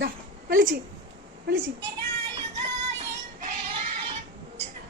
దా మళ్ళీ మళ్ళీ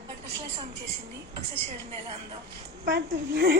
butterfly song చేసింది ఒకసారి చూడండి ఎలా ఉందో. బటర్ఫ్లై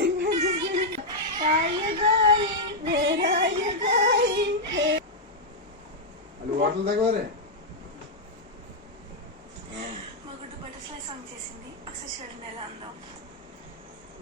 మా గుడ్డు బటర్ఫ్లై సాంగ్ చేసింది ఒకసారి చూడండి ఎలా ఉందో.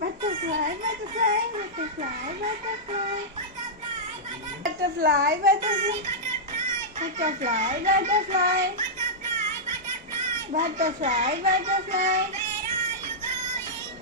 Butterfly butterfly butterfly butterfly butterfly butterfly butterfly butterfly butterfly butterfly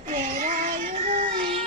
where are you going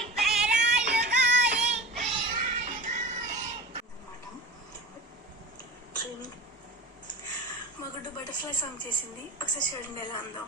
మా గుడ్డు బటర్ఫ్లై సాంగ్ చేసింది ఒకసారి చూడండి ఎలా ఉందో.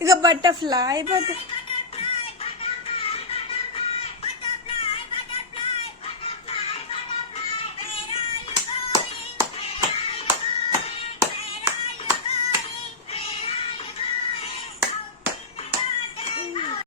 ఇక బటర్ఫ్లై